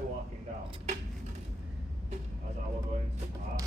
guy walking down as I was going to park.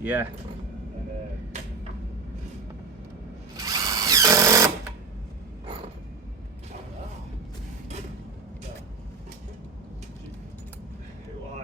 Yeah. And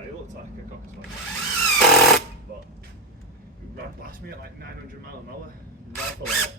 it looked like a cockspur, but it ran past me at like 900 miles an hour. Rifle it.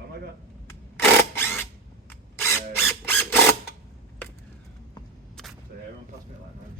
Oh my god. So yeah, it ran past me at like 900.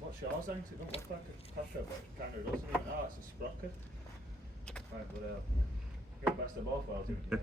What's yours then? 'Cause it don't look like a packer, but it kind of does. Oh, it's a sprocket. Right, but you're best of both worlds. I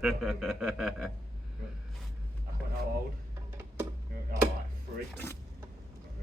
went how old? Oh, like 3.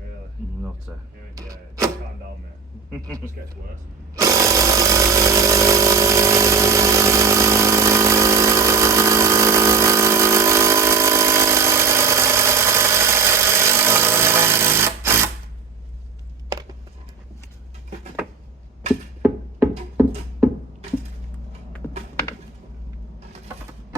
Really? Nutter. Yeah, just calm down, mate. It just gets worse.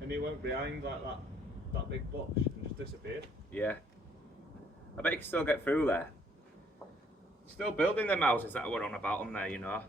And he went behind like that big bush and just disappeared. Yeah. I bet you can still get through there. Still building them houses that were on about on there, you know.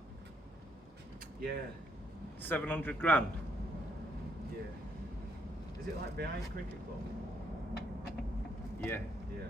Yeah. 700 grand. Yeah. Is it like behind cricket club? Yeah. Yeah.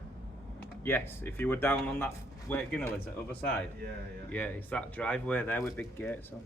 Yes, if you were down on that where Ginnell is, at the other side. Yeah. Yeah, it's that driveway there with big gates on.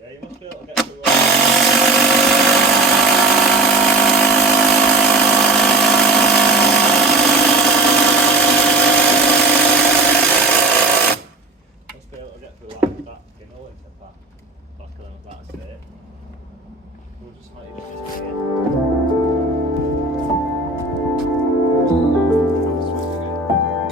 Yeah, you must be able to get through. Must be able to get through that Ginnell into back of that estate. We'll just let it disappear.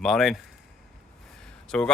Good morning. So we've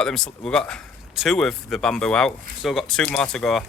got 2 of the bamboo out. Still got 2 more to go.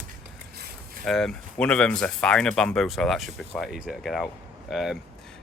One of them's a finer bamboo, so that should be quite easy to get out.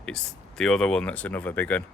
It's the other one that's another big one.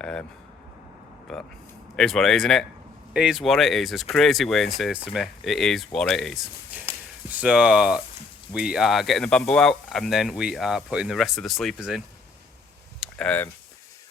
But it is what it is, isn't it? It is what it is. As Crazy Wayne says to me, it is what it is. So we are getting the bamboo out, and then we are putting the rest of the sleepers in,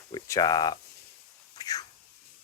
which are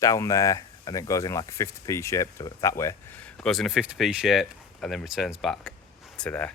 down there, and then it goes in like a 50p shape, do it that way. Goes in a 50p shape and then returns back to there.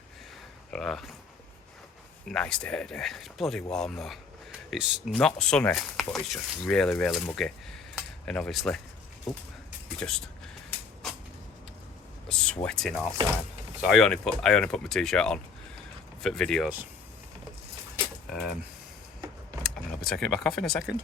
Nice day today. It's bloody warm though. It's not sunny, but it's just really, really muggy. And obviously, you just sweating all the time. So I only put my t-shirt on for videos. And then I'll be taking it back off in a second.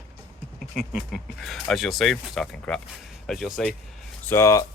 As you'll see, I'm just talking crap. As you'll see. So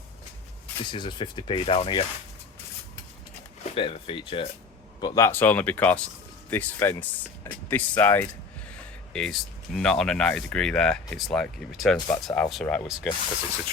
this is a 50p down here. Bit of a feature, but that's only because this fence, this side, is not on a 90 degree there. It's like it returns back to house right whisker because it's a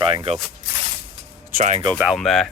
triangle down there.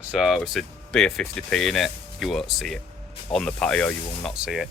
So it's a be a 50p in it, you won't see it. On the patio, you will not see it.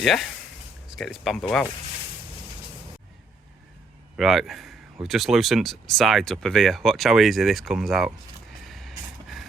Yeah, let's get this bamboo out. Right, we've just loosened sides up of here. Watch how easy this comes out.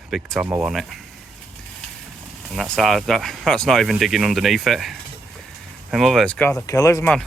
Big Tomo on it. And that's not even digging underneath it. Them others, God, they're killers, man.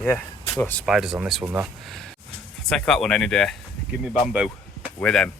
Yeah, oh, spiders on this one though. I'll take that one any day. Give me bamboo with them.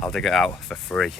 I'll dig it out for free.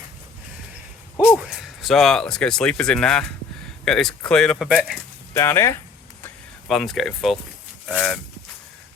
Woo! So let's get sleepers in now. Get this cleared up a bit down here. Van's getting full.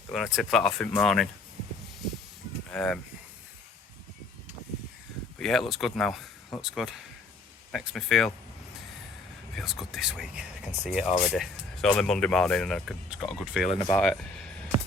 I'm gonna tip that off in the morning. But yeah, it looks good now. Looks good. Makes me feels good this week. I can see it already. It's only Monday morning and I've got a good feeling about it.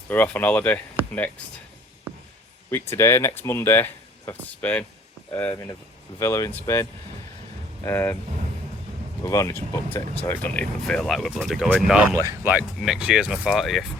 We're off on holiday next week today, next Monday, off to Spain, in a villa in Spain. We've only just booked it, so it doesn't even feel like we're bloody going. Normally, like next year's my 40th,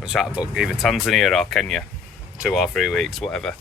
I'm trying to book either Tanzania or Kenya, 2 or 3 weeks, whatever.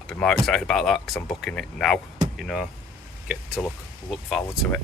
I'd be more excited about that because I'm booking it now, you know, get to look forward to it.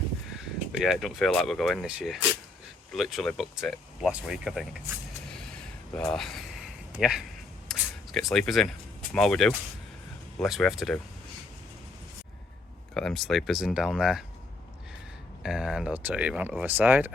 But yeah, it don't feel like we're going this year. Literally booked it last week, I think. Yeah, let's get sleepers in. The more we do, the less we have to do. Got them sleepers in down there. And I'll tell you on the other side.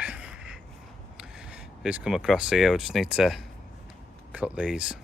These come across here, we just need to cut this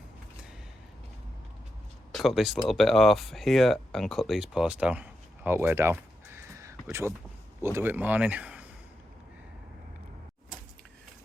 little bit off here and cut these posts down, all the way down, which we'll do it morning.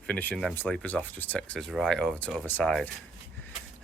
Finishing them sleepers off just takes us right over to the other side,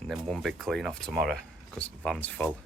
and then one big clean off tomorrow because the van's full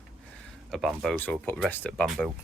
of bamboo, so we'll put the rest of bamboo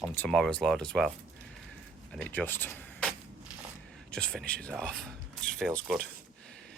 on tomorrow's load as well, and it just finishes it off. It just feels good.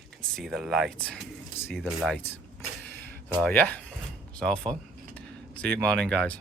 You can see the light. So yeah, it's all fun. See you morning, guys.